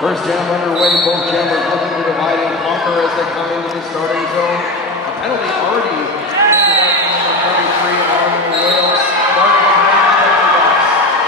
First jam underway, both jammers looking to divide and conquer as they come into the starting zone. A penalty already number 43 on Wales.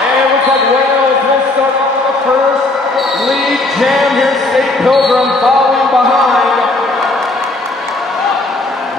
And it looks like Wales will start off with the first lead jam here. State Pilgrim following behind.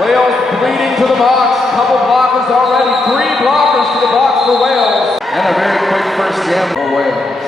Wales bleeding to the box. Couple blockers already. 3 blockers to the box for Wales. And a very quick first jam for Wales.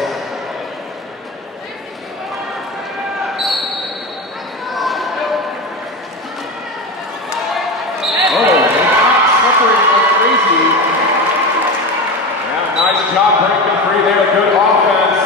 Nice job breaking free there. Good offense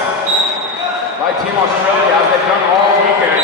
by Team Australia as they've done all weekend.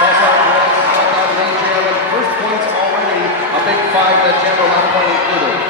Salsa Wales got that lead jam and first points already. A big 5 that jammer left point included.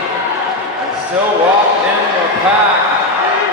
And still locked in the pack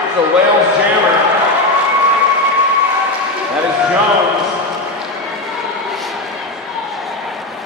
is the Wales jammer. That is Jones.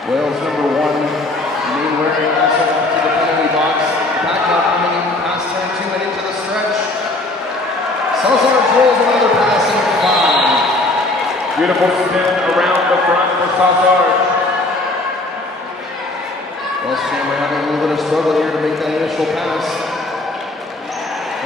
Wales number 1, knee wearing also up to the penalty box. Back now coming in past turn 2 and into the stretch. Salsa drills another pass in 5. Beautiful spin around the front for Sassard. West Jammer having a little bit of struggle here to make that initial pass.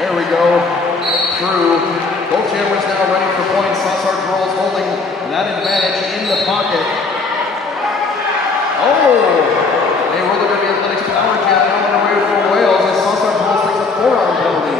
There we go. Through. Both jammers now running for points. Sassard rolls holding that advantage in the pocket. Oh! They rolled it to the Athletics power jam now underway for Wales as Sassard rolls takes a forearm penalty.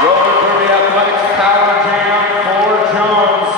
Rolling through the Athletics power jam for Jones.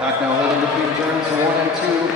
Pack now holding between turns 1 and 2.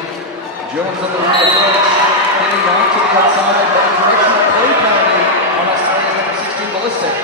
Jones on the re-approach, getting knocked to the outside, but a directional play penalty on Australia's number 16 ballistic.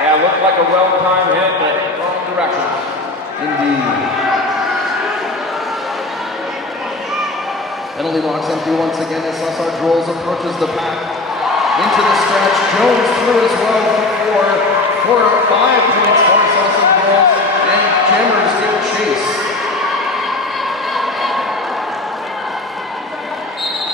Yeah, looked like a well-timed hit, but wrong direction. Indeed. Penalty box empty once again as Sassard rolls approaches the pack. Into the stretch, Jones through as well for 5 points for Sassard rolls, and jammers give chase.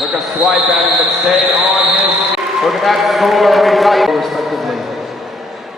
Took a swipe at him, but stayed on his. Look at that score we got. Respectively.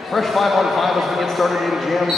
Fresh 5 on 5 as we get started in Jam 3.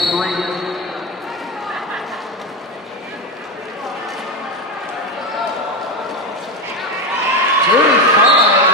35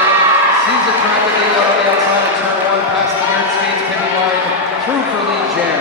sees a track of out on the outside of turn 1 past the near skates pinning line through for lead jam.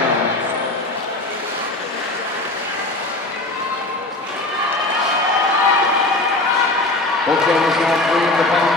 Both jammers now free in the pack.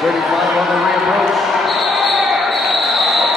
35 on the reapproach.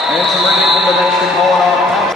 And some ready from the bench to call it off.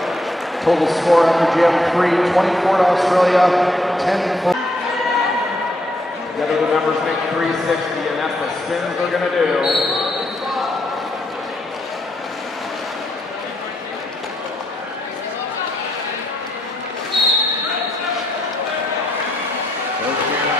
Total score after jam 3, 24 to Australia, 10 for. Together the numbers make 360, and that's the spins they're going to do.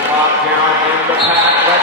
Locked down in the pack, but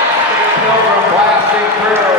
Pilgrim blasting through.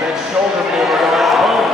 That shoulder mover going boom.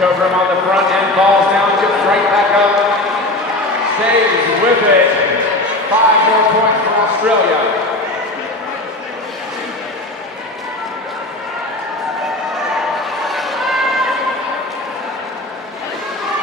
Pilgrim on the front end, falls down, gets right back up, stays with it. 5 more points for Australia.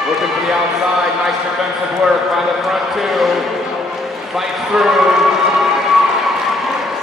Looking for the outside, nice defensive work by the front 2. Fights through.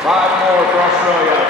5 more for Australia.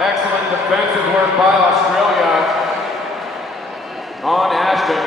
Excellent defensive work by Australia on Ashton.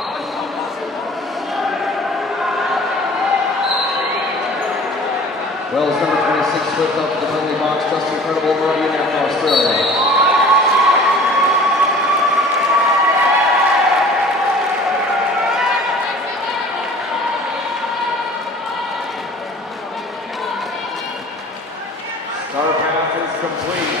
complete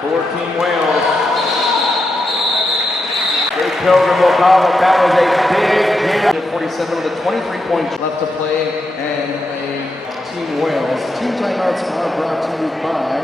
for Team Wales. Dave Pilgrim will call it. That was a big jam. 47 with a 23 points left to play, and a Team Wales. Team timeouts are brought to you by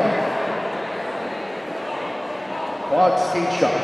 Quad Skate Shop.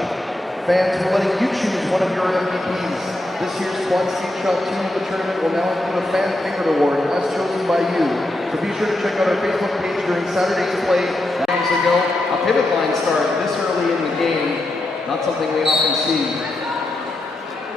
Fans, we're letting you choose one of your MVPs. This year's Quad Skate Shop Team of the tournament will now include a fan favorite award as chosen by you. So be sure to check out our Facebook page during Saturday's play. Times ago, a pivot line start this early in the game. Not something we often see.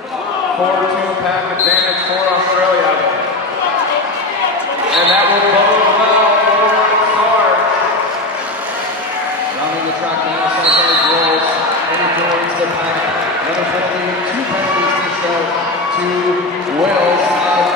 4-2 pack advantage for Australia. And that will bode well for Sarge. Rounding the track now, Sarge rolls and joins the pack. Another penalty, 2 penalties dished out to Wales.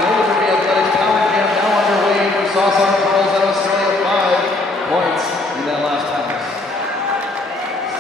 Military Athletics Power Jam now underway for Sarge rolls and Australia 5 points in that last pass.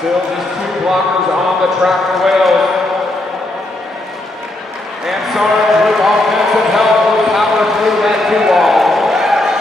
Still just 2 blockers on the track for Wales. And Sarge with offensive help will power through that 2-wall.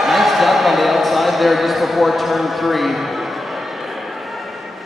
Nice duck on the outside there just before turn 3.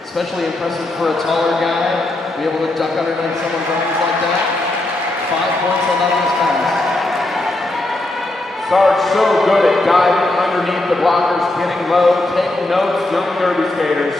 Especially impressive for a taller guy to be able to duck underneath someone's arms like that. 5 points on that last pass. Sarge so good at diving underneath the blockers, getting low, taking notes, young derby skaters.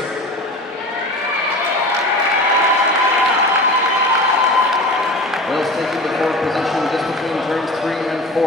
Wales taking the fourth position just between turns 3 and 4.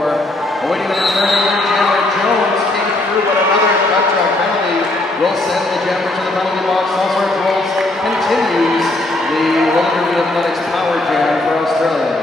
Awaiting the return of their jammer. Jones came through, but another cut track penalty will send the jammer to the penalty box. Sarge rolls continues the Military Athletics Power Jam for Australia.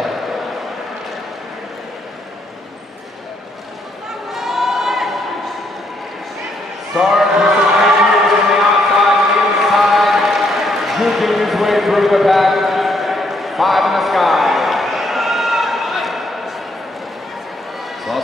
Sarge with some great moves from the outside and the inside, juking his way through the pack. 5 in the sky.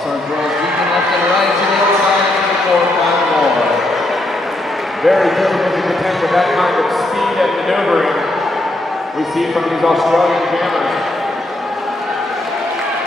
Sarge rolls deep and left and right to the outside for 5 more. Very difficult to contend with that kind of speed and maneuvering we see from these Australian jammers.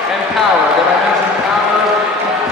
And power, did I mention power?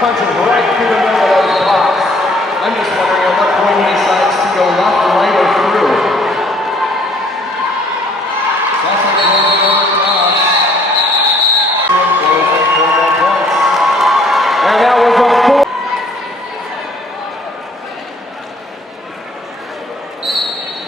Punches right through the middle of those blocks. I'm just wondering at what point he decides to go left, right, or through. Sarge rolls over across. 4 more points. And that was a 4.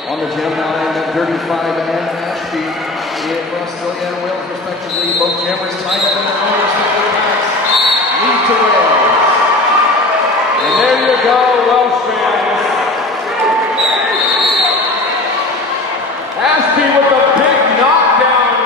On the jam now, and then 35 and Ashby in for Australia and Wales respectively. Both jammers tied up in their own respective packs. Lead to Wales. And there you go, Welsh fans. Ashby with a big knockdown.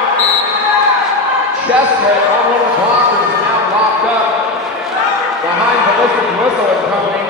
Chest hit on one of the blockers and now locked up behind Ballistic Whistle and company.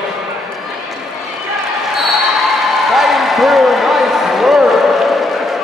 Fighting through, nice work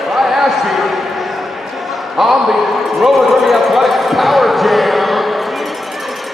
by Ashby on the Roller Derby Athletics Power Jam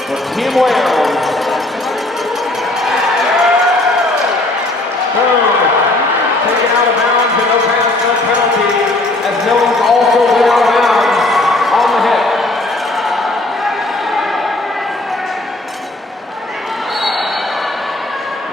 for Team Wales. Boom, taken out of bounds and no pass, no penalty, as Millings also went out of bounds on the hit.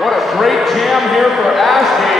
What a great jam here for Ashby.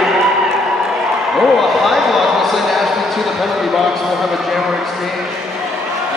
Oh, a high block will send Ashby to the penalty box. We'll have a jammer exchange.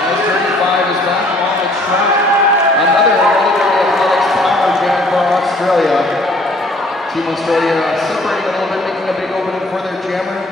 As 35 is back on the track. Another Military Athletics Power Jam for Australia. Team Australia separating a little bit, making a big opening for their jammer.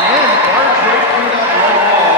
Again, barge right through that red wall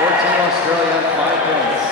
for Team Australia at 5 points.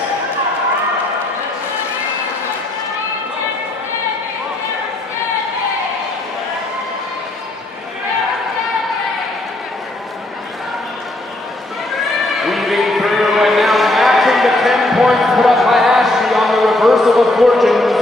Weaving through and now matching the 10 points put up by Ashby on the reversal of fortunes.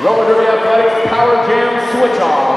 Roller Derby Athletics Power Jam switch off.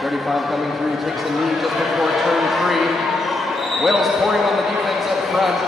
35 coming through, takes a knee just before turn 3. Wales pouring on the defense up front,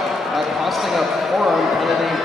costing a forearm penalty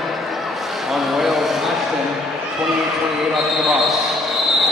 on Wales. Ashton, 28-28 off the box.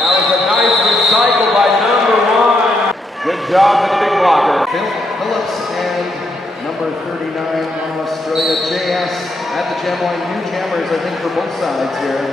That was a nice recycle by number 1. Good job with the big blocker. Phillips and number number 39 on Australia, JS at the jam line. New jammers, I think, for both sides here.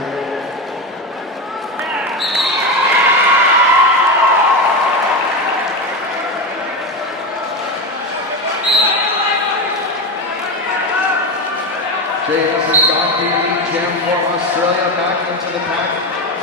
JS has got the lead jam for Australia back into the pack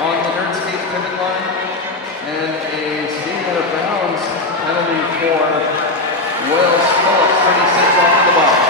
on the nerd skate pivot line. And a skating out of bounds penalty for Wales Phillips, 36 off the box.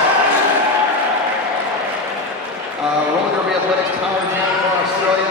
Roller derby athletics power jam for Australia.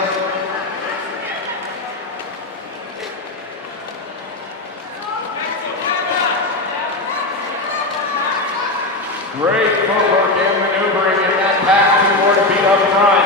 Great footwork and maneuvering in that pack toward beat up front.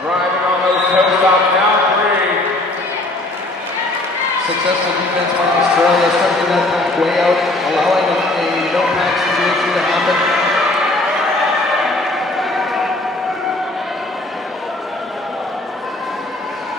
Driving on those toe stops, down 3. Successful defense by Australia, stretching that pack way out, allowing a no pack situation to happen.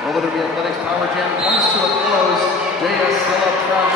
Roller derby athletics power jam comes to a close. JS still up front.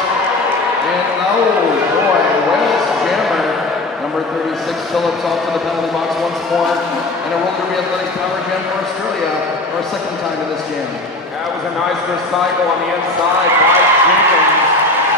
And oh boy, Wales jammer, number 36, Phillips off to the penalty box once more. And a roller derby athletics power jam for Australia, our second time in this jam. That was a nice recycle on the inside by Jenkins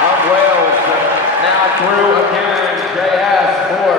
of Wales. But now through again, JS for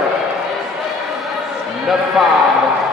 number 5.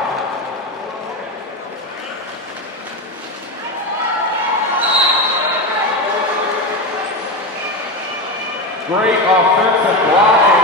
Great offensive blocking.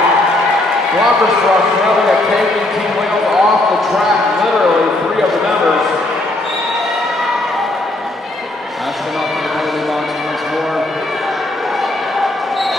Blockers for Australia taking Team Wales off the track, literally 3 of the members. Ashton off the penalty box once more.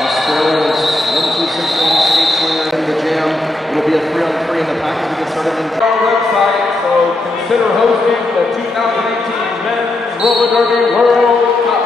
Australia's 1-2-6-1 skate swinger in the jam. It'll be a 3-on-3 in the pack as we get started in our website, so consider hosting the 2018 Men's Roller Derby World Cup.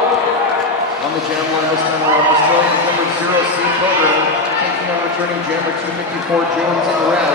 on the jam line this time around. Australia's number 0 seed program, taking on returning jammer 254 Jones in red.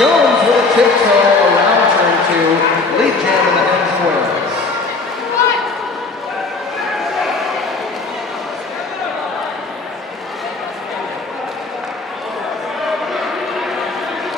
Jones with a tiptoe around turn 2, lead jam in the hands of Wales.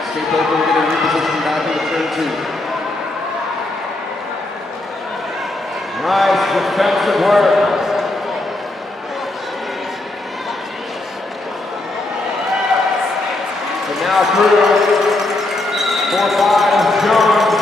Skateboard will get a reposition back into turn 2. Nice defensive work. And now through 4-5 Jones.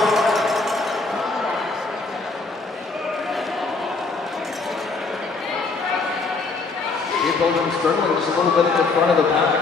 Skateboarding struggling just a little bit at the front of the pack.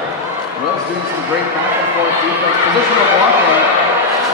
Wells doing some great back and forth defense. Positional blocking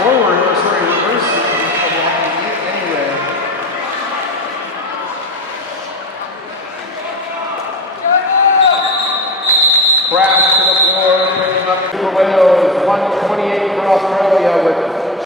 forward, or sorry, reverse positional blocking anyway. Crash to the floor, picking up for Wales. 128 for Australia with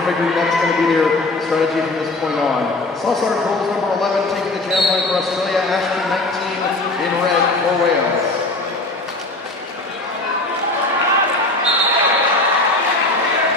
Figuring that's going to be their strategy from this point on. Salsar Trolls number 11 taking the jam line for Australia. Ashton 19 in red for Wales.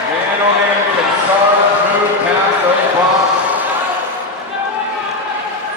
Man oh man, can Sarge move past those blocks.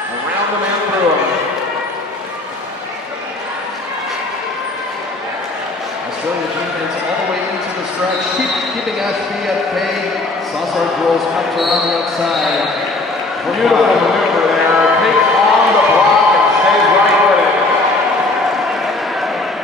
Around them and through them. Australia defense all the way into the stretch, keeping Ashby at bay. Salsar Trolls comes around the outside. Beautiful maneuver there. Takes on the block and stays right with it.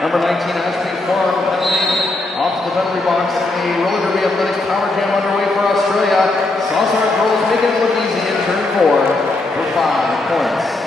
Number 19, Ashby, forearm penalty. Off to the penalty box. A roller derby athletics power jam underway for Australia. Salsar Trolls making it look easy in turn 4 for 5 points.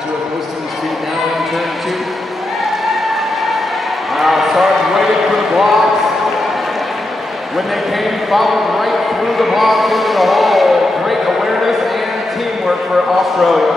To a posting speed now in turn 2. Now Sarge waited for the blocks. When they came, followed right through the blocks into the hole. Great awareness and teamwork for Australia.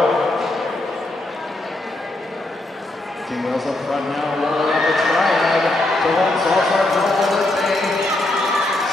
Team Wales up front now, rolling up a triad to hold Salsar Trolls at bay.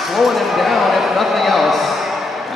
Slowing him down, if nothing else.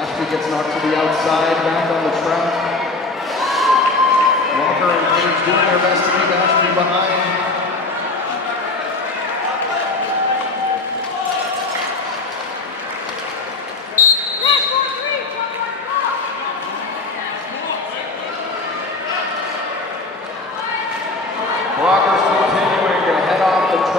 Ashby gets knocked to the outside, back on the track. Walker and Page doing their best to keep Ashby behind.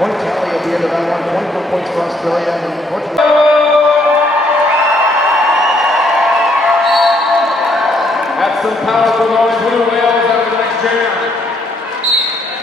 Point tally at the end of that one, 24 points for Australia, and unfortunately... That's some power for those Blue Whales after the next jam.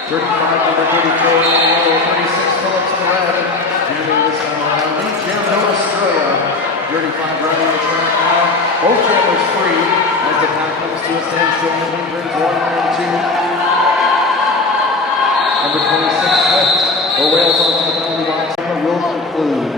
35 number 34, yellow, 36 Phillips in red. Jamming this time around. Lead jam Nova Australia. 35 running the track now. Both jammers free as the pack comes to a standstill. Between turns 1 and 2. Number 26 Swift. The Wales on the penalty box will conclude.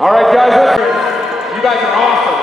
All right, guys, listen. You guys are awesome.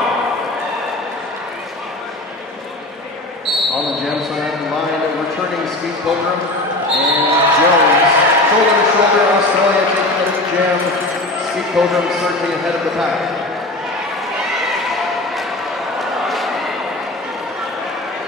On the jam side line, returning Speed Pilgrim and Jones. Shoulder to shoulder, Australia taking the lead jam. Speed Pilgrim certainly ahead of the pack.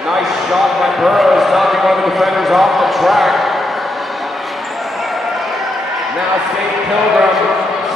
Nice shot by Burrows, knocking one of the defenders off the track. Now Speed Pilgrim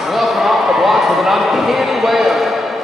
sloughing off the blocks with an uncanny way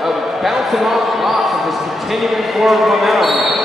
of bouncing off the blocks and just continuing forward momentum.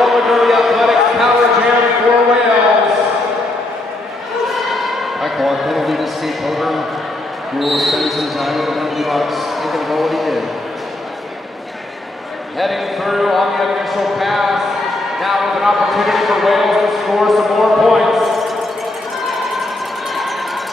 Calgary Athletics Power Jam for Wales. Backball penalty to Speed Pilgrim, who will spend some time in the penalty box thinking about what he did. Heading through on the official pass, now with an opportunity for Wales to score some more points.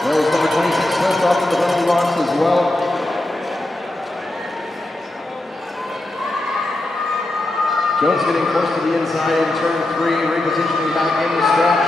Wales number 26 Swift off in the penalty box as well. Jones getting close to the inside in turn 3, repositioning back in the stretch.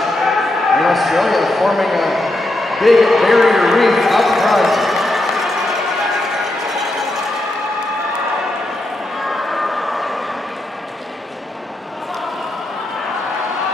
And Australia forming a big barrier reef up front.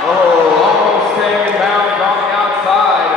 Oh, almost staying in bounds on the outside.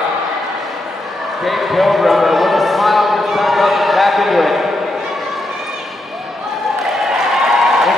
Kate Pilgrim with a smile gets back into it.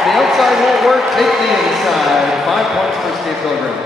The outside won't work, take the inside. 5 points for Steve Pilgrim.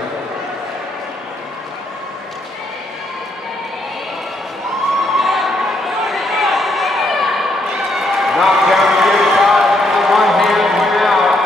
Knocked down the inside, the one hand went out.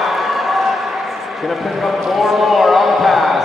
Gonna pick up 4 more on the pass.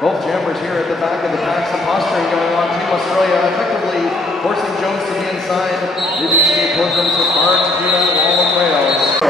Both jammers here at the back of the pack, some posturing going on. Team Australia effectively forcing Jones to the inside, leaving Steve Pilgrim so hard to do that wall of Wales.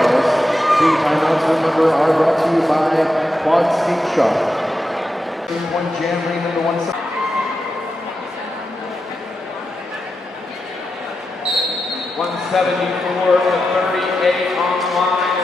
Team timeouts, remember, are brought to you by Quad Skate Shop. 3-point jam bringing them to one side. 174 to 38 on the line.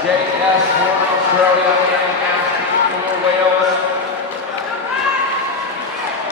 JS for Australia and Ashby for Wales.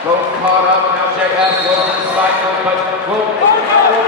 Both caught up. Now JS will recycle, but will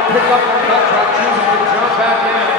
pick up the cut truck, choosing to jump back in.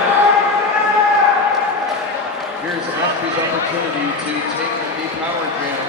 Here's Ashby's opportunity to take the power jam.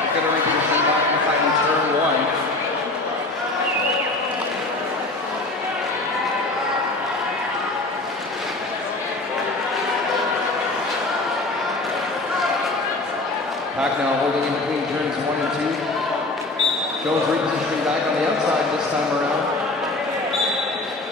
He's going to reposition back behind turn 1. Pack now holding in between turns 1 and 2. Jones repositioning back on the outside this time around.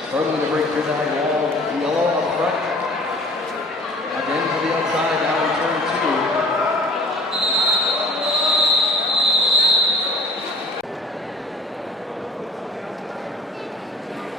Struggling to break through that wall. Yellow up front. Again to the outside now in turn 2.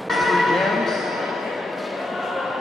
3 jams.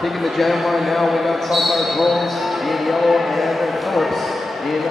Taking the jam line now, we got Salsar's rolls in yellow and Phillips in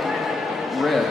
red.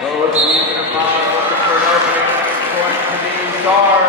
Both leading a foul, looking for an opening. Going to be Stars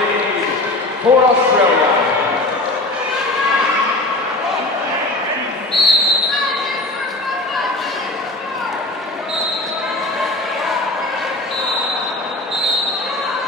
lead for Australia.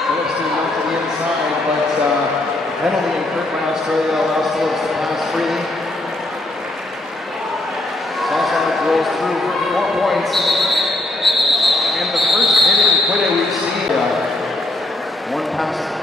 Phillips team out to the inside, but penalty incurred by Australia allows Phillips to pass freely. Rolls through for 4 points. And the first hit and quit we've seen.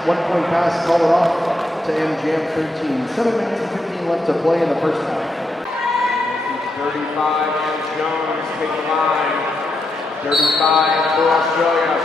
One point pass called it off to MJM 13. 7 minutes and 15 left to play in the first half. 35 and Jones take the line. 35 for Australia.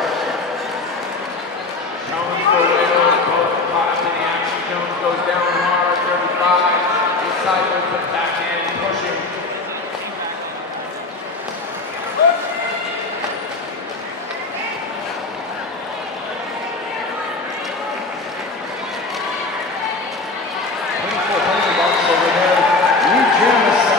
Jones for Wales, both caught up in the action. Jones goes down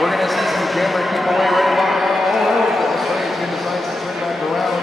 We're going to see some jammer keep away right about now. Oh, but the Strays he decides to turn back around.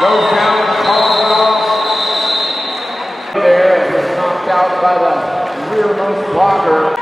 Goes down and calls it off. There, was knocked out by the rearmost blocker.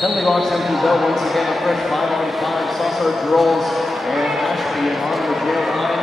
Penalty box empties out once again. A fresh 5-on-5. Sausage rolls and Ashby on the jail line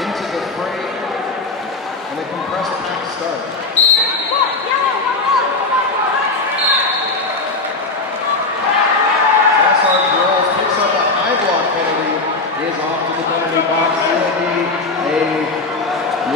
into the fray and a compressed pack start. Sausage rolls, picks up a high block penalty, is off to the penalty box. It will be a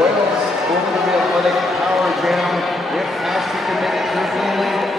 Wales over the athletic power jam if Ashby can make it through cleanly.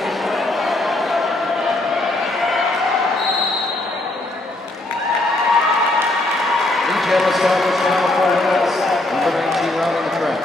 Jam established now for Wales, number 19 round on the track.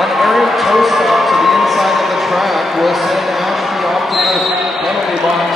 An aerial toe stop to the inside of the track will send Ashby off to the penalty box.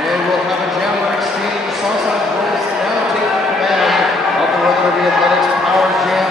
And we'll have a jammer exchange. Sausage rolls now taking command of the Royal Derby Athletics Power Jam.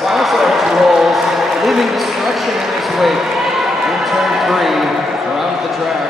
Sausage rolls, leaving destruction in his wake in turn 3 around the track.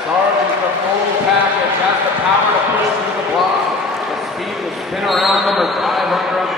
Sarge is the full package, has the power to push through the block. The speed to spin around them or drive under them.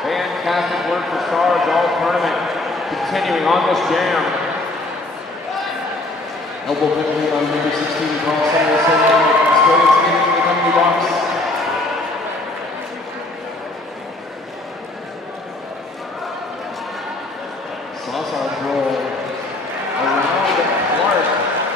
Fantastic work for Sarge all tournament. Continuing on this jam. Elbow penalty on number 16, Carl Sanderson. Australians getting to the penalty box. Sausage roll around Clark,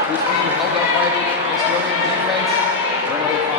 who's being held up by the Australian defense for another 5.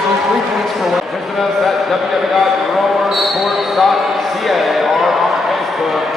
Those 3 points for Wales. Visit us at www.rowersports.ca or on Facebook.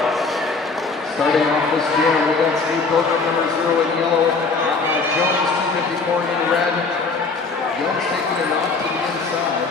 Starting off this jam, we got Steve Pilgrim, number 0 in yellow. Jones, 254 in red. Jones taking it off to the inside.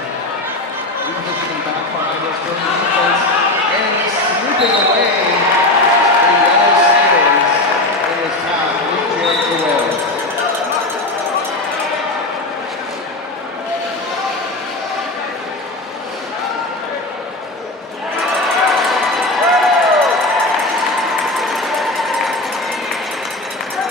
Repositioning back behind the Australian defense. And sweeping away the yellow skaters in his path. Lead jam to Wales.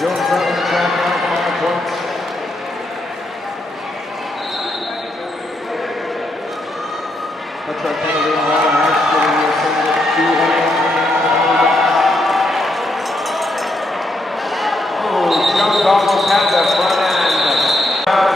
Jones running the track now, 5 points. A truck penalty on Ron Ashby will send it to Young Goggles had the front end.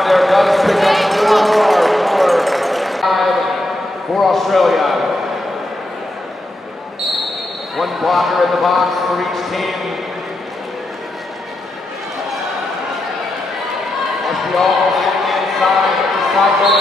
There does pick up 4 for Australia. 1 blocker in the box for each team. Almost getting inside of the cycle.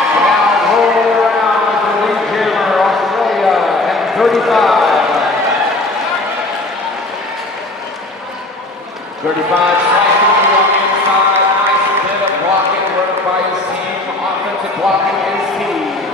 And now rolling around the lead jammer, Australia, and 35. 35 slicing to the inside. Nice bit of blocking work by his team. Offensive blocking is key.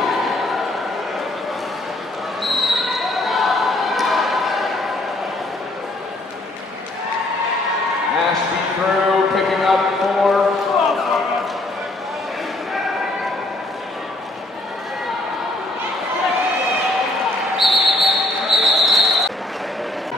Ashby through, picking up 4.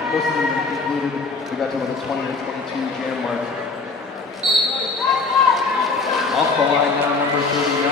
Most of them included, we got to the 20 or 22 jam mark. Off the line now, number 39.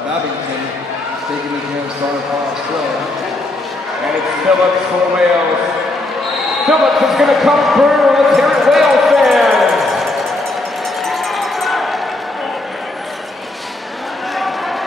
Babington taking the jam start for Australia. And it's Phillips for Wales. Phillips is going to come through. Let's hear it, Wales fans.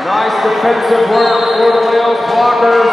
Nice defensive work for the Wales blockers.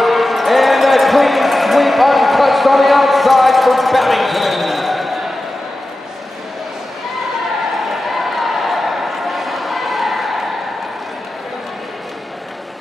And a clean sweep untouched on the outside for Babington.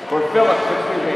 For Phillips, excuse me.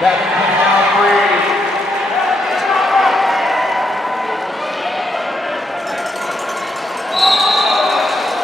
Bevington now free.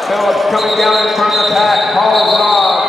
Phillips coming down in front of the pack, calls it off.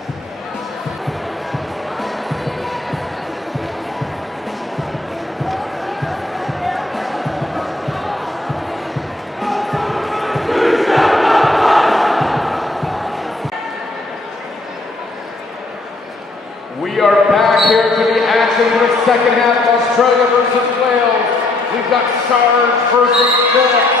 We are back here to the action for the second half of Australia versus Wales. We've got Sarge versus Phillips.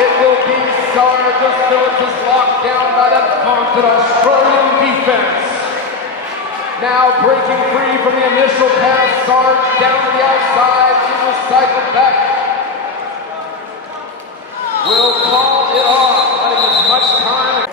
It will be Sarge as Phillips is locked down by the vaunted Australian defense. Now breaking free from the initial pass, Sarge down to the outside, he will cycle back. Will call it off, letting as much time.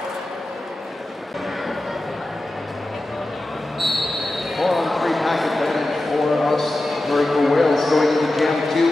4-on-3 pack advantage for us, for Wales going into jam 2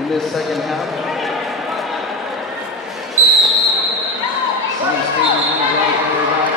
in this second half. Some stages in the right back.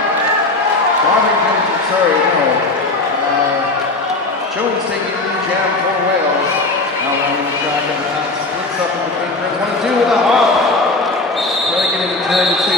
Jones taking the jam for Wales. Now rounding the track and the pack splits up in between turns 1 and 2 with a hop. Trying to get into turn 2.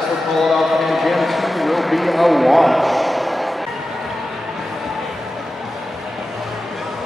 This will pull it off and jam 2 will be a wash.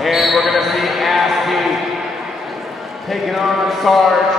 And we're going to see Askey taking on Sarge.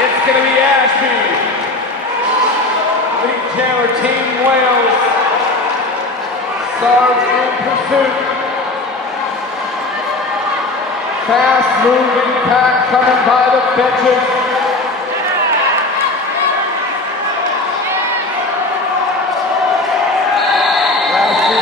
It's going to be Ashby. Lead jammer, Team Wales. Sarge in pursuit. Fast moving pack coming by the benches.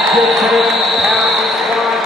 Gets it in, passes one.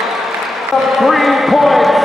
3 points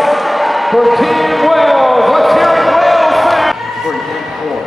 for Team Wales. Let's hear it, Wales fans. For game 4.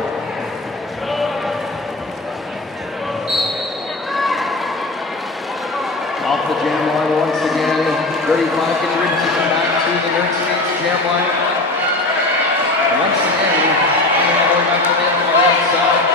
Off the jam line once again. 35 can reach back to the Nerd Skates jam line. Once again, coming all the way back to the end on the outside.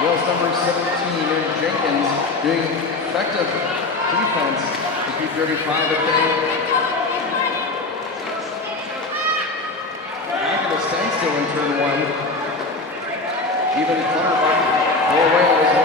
Wales number 17 and Jenkins doing effective defense to keep 35 at bay. Back at a standstill in turn 1. Even Clutterbuck for Wales.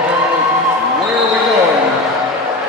Where are we going?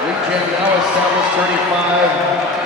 Lead Jam now established 35.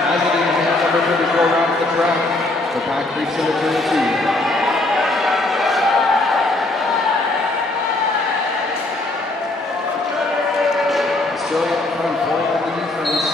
As it in hand, number 34 around the track. The pack creeps into turn 2. Australia from point on the defense.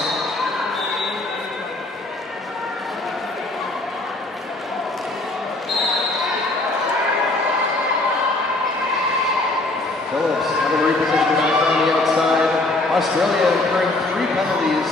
Phillips having repositioned back on the outside. Australia incurring 3 penalties.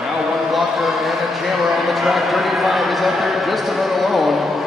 Now 1 blocker and a jammer on the track. 35 is out there just about alone.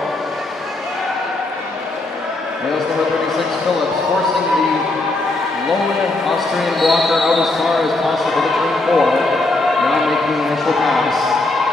Wales number 36, Phillips, forcing the lone Austrian blocker out as far as possible to turn 4. Now making the initial pass.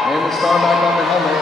And the star back on the helmet.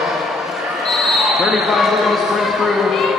35 looking to sprint through.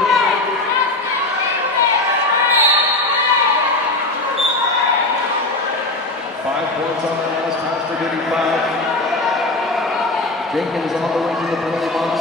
5 points on that last pass for 35. Jenkins on the way to the penalty box.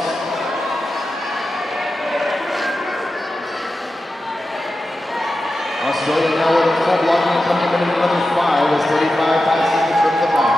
Australia now with a full blocking coming in another 5 as 35 passes to trip the pack.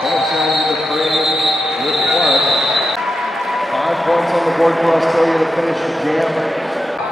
Phillips running the free with Clark. 5 points on the board for Australia to finish the jam.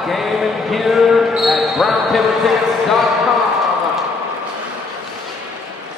Game and gear at browntickets.com.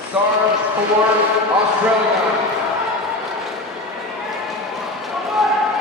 Sarge for Australia.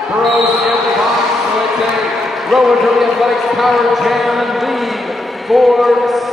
Burrows in the box, so it's a Rowan Derby Athletics Power Jam and lead for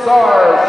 Sarge.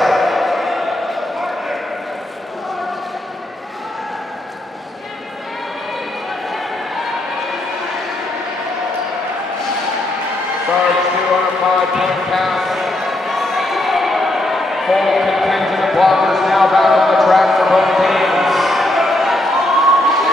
Sarge 2 on a 5-point pass. full contingent of blockers now back on the track for both teams.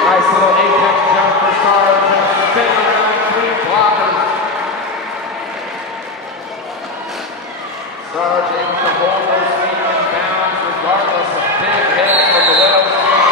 Nice little apex jump for Sarge and a spin around 3 blockers. Sarge able to hold those feet in bounds regardless of big hits from the Wales team.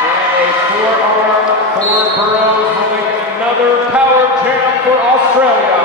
And a forearm for Burrows will make it another power jam for Australia.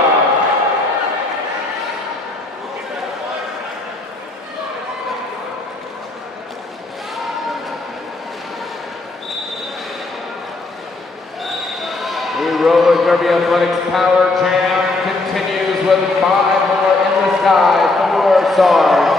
Roller Derby Athletics Power Jam continues with 5 more in the sky for Sarge.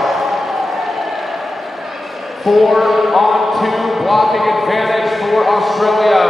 4-on-2 blocking advantage for Australia.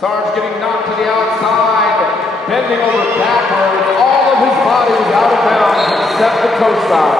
Sarge getting knocked to the outside, bending over backwards. All of his body was out of bounds except the toe stop.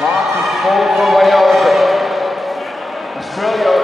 Box is full for Wales. Australia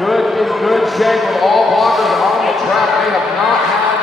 in good shape with all blockers on the track. They have not had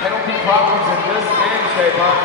penalty problems in this game, shape-up.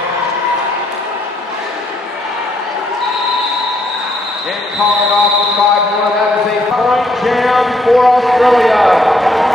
And call it off with 5 more. That is a point jam for Australia.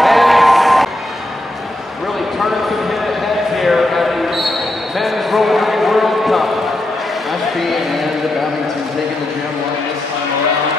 And really turning some heads here at the Men's Roller Derby World Cup. Ashby and Babington taking the jam line this time around.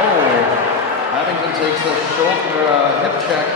Oh, Babington takes a hip check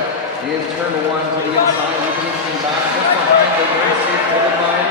in turn 1 to the inside, repositioning back just behind the very safe pivot line.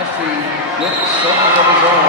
Ashby with circles of his own,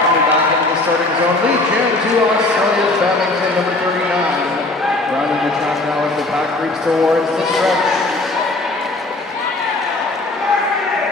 coming back into the starting zone. Lead jam to Australia's Babington, number 39. Rounding the track now as the pack creeps towards the stretch.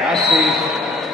Ashby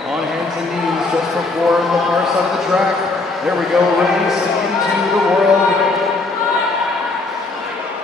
on hands and knees just before the far side of the track. There we go, releasing into the world.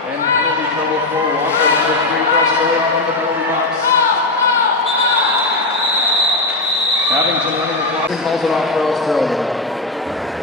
And penalty trouble for Walker, number 3 for Australia from the penalty box. Babington running the clock and calls it off for Australia.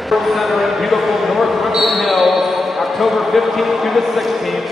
Center in beautiful North Richland Hills, October 15th through the 16th.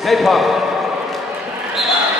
Stay pumped.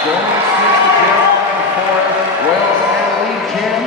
Jones takes the jam for Wales and lead jam.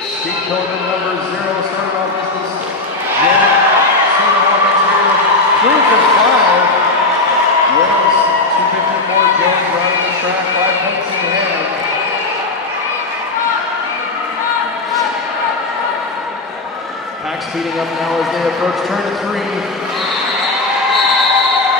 Sheet code number 0 starting off as this jam. Starting off exterior. 3 for 5. Wales 254. Jones running the track. 5 points in hand. Pack speeding up now as they approach turn 3.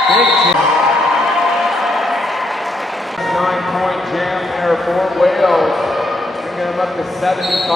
Big jam. 9-point jam there for Wales, bringing them up to 75.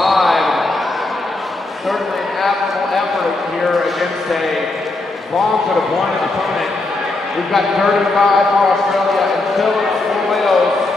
Certainly an admirable effort here against a long could have won an opponent. We've got 35 for Australia and Phillips for Wales.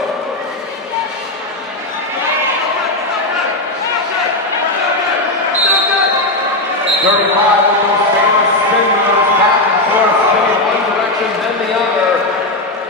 With those famous spin moves, back and forth, spinning one direction, then the other,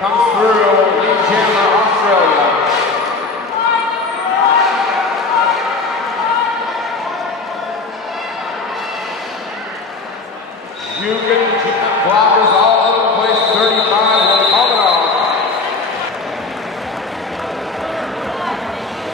comes through, lead jammer Australia. Hugan, blockers all over the place, 35, will call it off.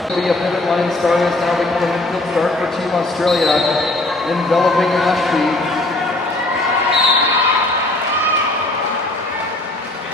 The pivot line start is now becoming a midfield start for Team Australia. Enveloping Ashby.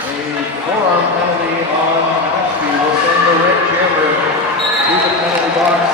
A forearm penalty on Ashby will send the red jammer to the penalty box,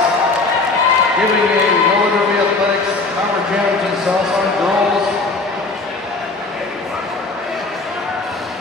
giving a Roller Derby Athletics power jam to Sarge Rolls.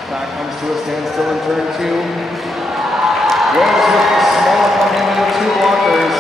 Back comes to a standstill in turn 2. Wales with the small opponent of 2 blockers.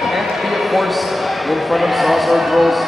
Can't be a force in front of Sarge Rolls.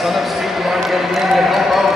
Son of Speed line getting in to help out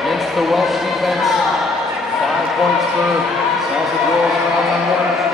against the Welsh defense. 5 points for Sarge Rolls round on 1.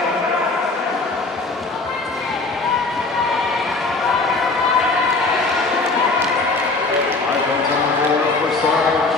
Sarge.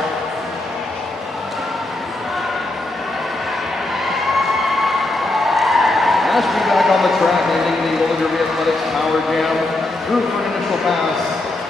on the track, ending the Roller Derby Athletics Power Jam. Through for an initial pass,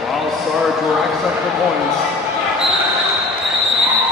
while Sarge racks up the points.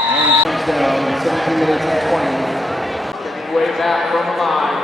And comes down, 17 minutes and 20. Getting way back from the line.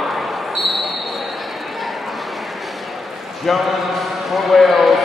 Jones for Wales.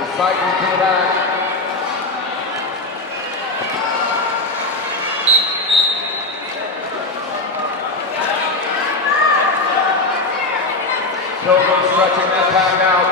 Recycling to the back. Pilgrim stretching that pack out.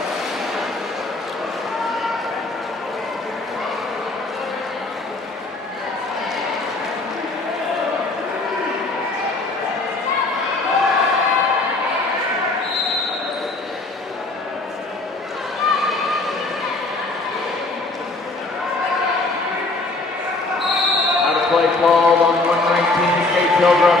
Out of play called on 119, State Pilgrim.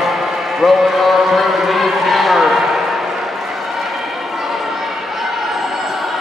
Rolling on through, lead jammer.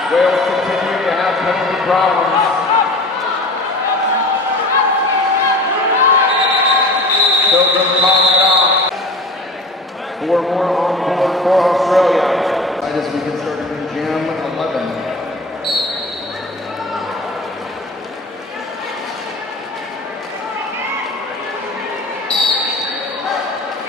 Wales continue to have penalty problems. Pilgrim calling it off. 4 more on board for Australia. Right as we get started in Jam 11.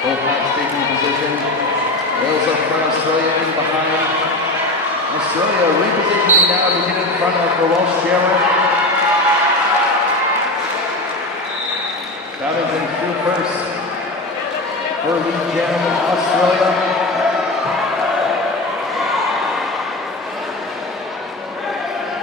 Both packs taking position. Wales up front, Australia in behind. Australia repositioning now to get in front of the Welsh jammer. Babington through first for lead jam Australia.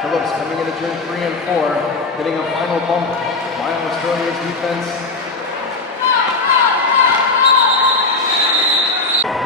Phillips coming into turn 3 and 4, hitting a final bump by Australia's defense.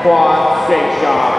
Quad state shot.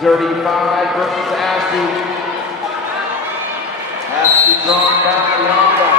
Dirty 5 versus Ashby. Ashby drawn down beyond the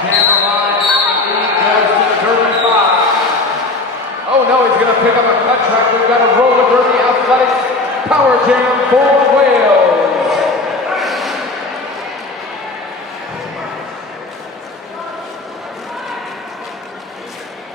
camera line. He goes to the dirty 5. Oh no, he's going to pick up a cut track. We've got a roller derby athletics power jam for Wales.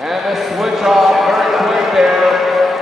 And the switch off very quick there.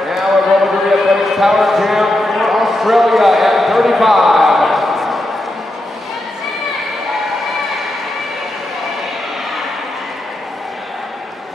Now a roller derby athletics power jam for Australia at 35.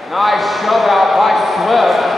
Nice shove out by Swift.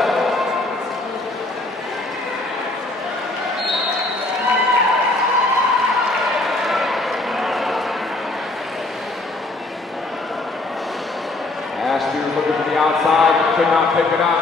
Ashby was looking to the outside, could not pick it up.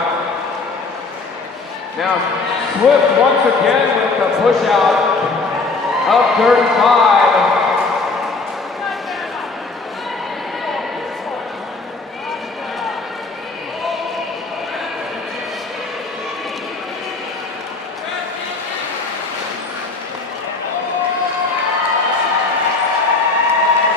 Now, Swift once again with the push out of 35.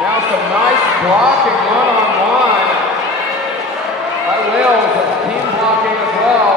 Now some nice blocking one-on-one by Wales, team blocking as well.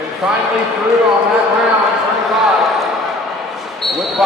And finally through on that round, 35 with 5.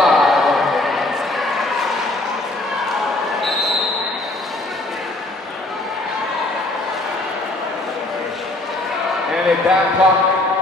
And a back block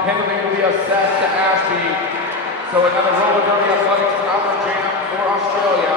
penalty will be assessed to Ashby. So another roller derby athletics power jam for Australia.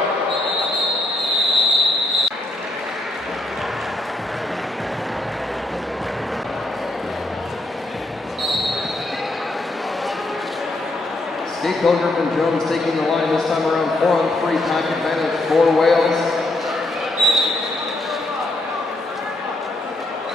State Pilgrim and Jones taking the line this time around, 4-on-3 pack advantage for Wales.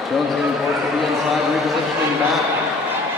Jones getting forced to the inside, repositioning back.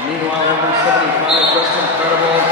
Meanwhile, number 75, just incredible.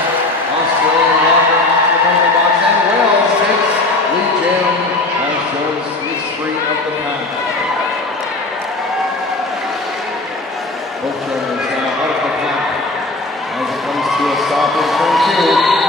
Australia locker off the penalty box, and Wales takes lead jam as Jones is free of the pack. Both jammers now out of the pack as it comes to a stop in turn 2.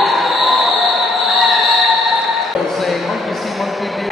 Saying monkey see, monkey do.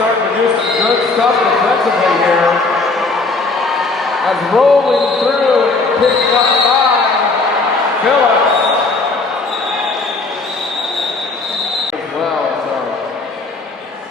starting to do some good stuff defensively here. As rolling through and picked up by Phillips. As well, so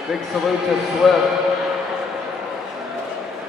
big salute to Swift.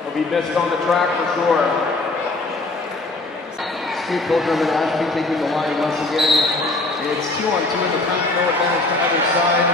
He'll be missed on the track for sure. Steve Pilgrim and Ashby taking the line once again. It's 2-on-2 in the pack, no advantage to either side.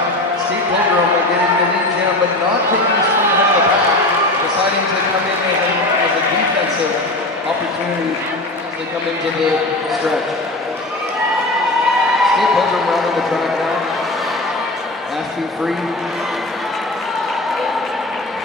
Steve Pilgrim getting the lead jam, but not taking the sprint ahead of the pack. Deciding to come in as a defensive opportunity as they come into the stretch. Steve Pilgrim running the track now. Ashby free.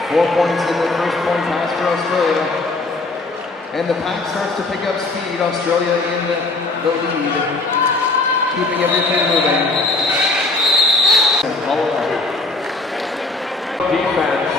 4 points in the first point pass for Australia. And the pack starts to pick up speed. Australia in the lead. Keeping everything moving. Defense.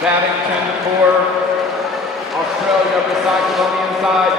Batting 10-4. Australia recycled on the inside.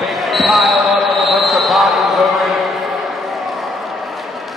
Big pile up of a bunch of bodies over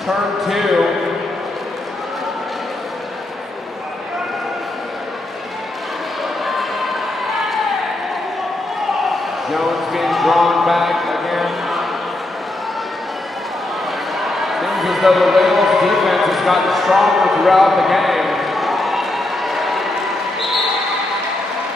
turn 2. Jones being drawn back again. Seems as though the Wales defense has gotten stronger throughout the game.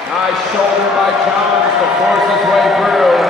Nice shoulder by Jones to force his way through.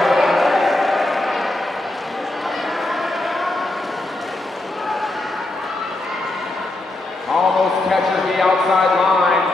Almost catches the outside line.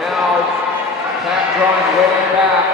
Now, Pack drawing way back.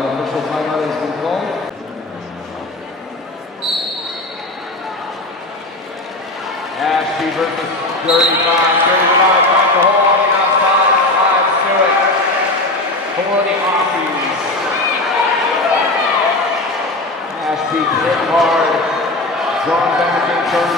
Official timeout has been called. Ashby versus 35. 35 finds the hole on the outside. Slides to it for the Aussies. Ashby hit hard. Drawn back in turn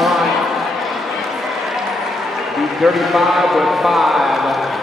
1. The 35 with 5.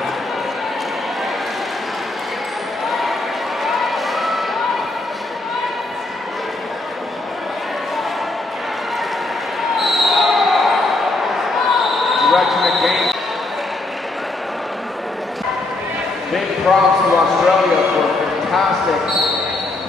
Big props to Australia for fantastic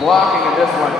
blocking in this one.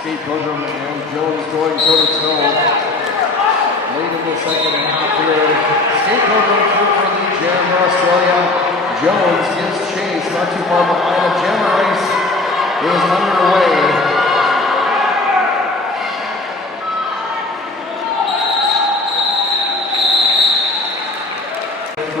Steve Pilgrim and Jones going toe-to-toe. Late in the second half here. Steve Pilgrim through for the jam for Australia. Jones gives chase, not too far behind. The jam race is underway.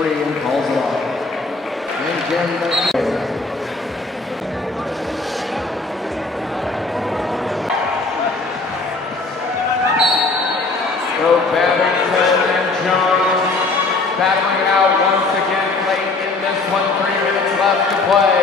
And calls it off. And Jerry back here. So Babington and Jones battling it out once again late in this one. 3 minutes left to play.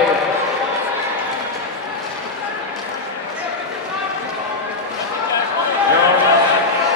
Jones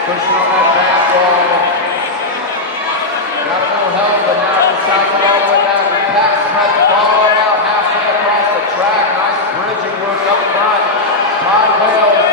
pushing on that back wall. Got a little help, but now it's cycled all the way down. The pack spread the ball out halfway across the track. Nice bridging work up front by Wales.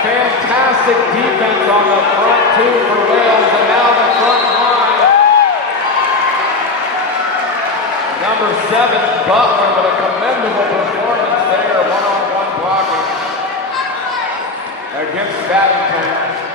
Fantastic defense on the front two for Wales, and now the front line. Number 7, Butler, with a commendable performance there. One-on-one blocking against Babington.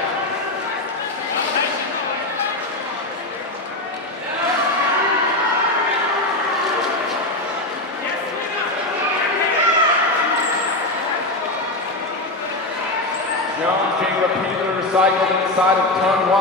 Jones being repeatedly recycled inside of turn 1.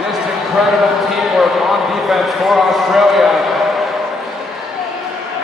Just incredible teamwork on defense for Australia.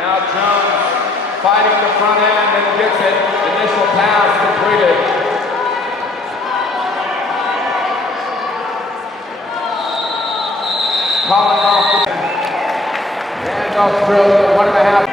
Now Jones fighting the front end and gets it. Initial pass completed. calling off the and Australia 1.5.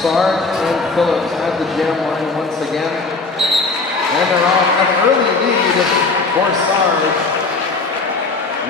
Sarge and Phillips at the jam line once again. And they're off an early lead for Sarge.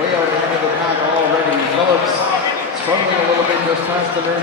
Way out ahead of the pack already. Phillips struggling a little bit just past the third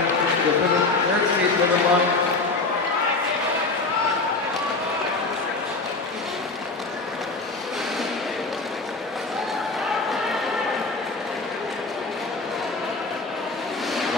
skate pivot line.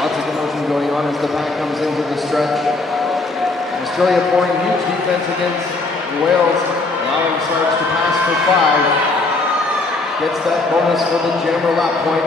Lots of commotion going on as the pack comes into the stretch. Australia pouring huge defense against Wales, allowing Sarge to pass for 5. Gets that bonus for the jammer lap point.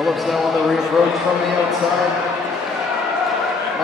Phillips now on the reapproach from the outside.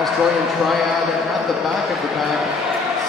Australian triad at the back of the pack.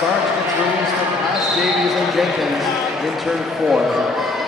Sarge gets released from past Davies and Jenkins in turn 4.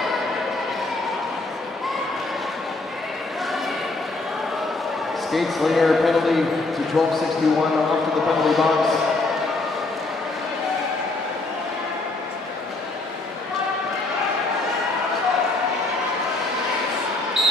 Skate Slinger penalty to 1261 off to the penalty box.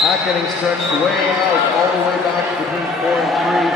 Pack getting stretched way out, all the way back between 4 and 3.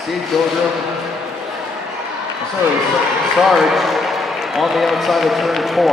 Skate Doldrum. Sarge on the outside of turn 4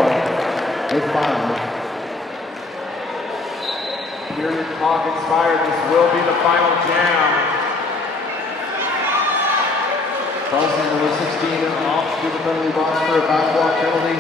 with 5. Period clock expired. This will be the final jam. Crossing number 16 off to the penalty box for a backwalk penalty.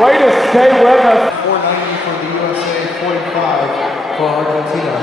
Way to stay with us. 490 for the USA, 45 for Argentina.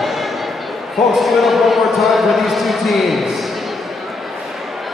Folks, give it up one more time for these two teams.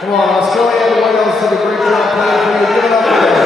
Come on, Australia and Wales did a great job playing for you. Give it up for them.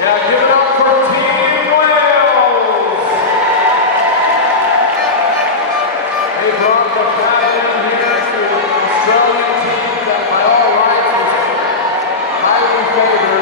Yeah, give it up for Team Wales. They brought the pack in here to the Australian team that by all rights is highly favored.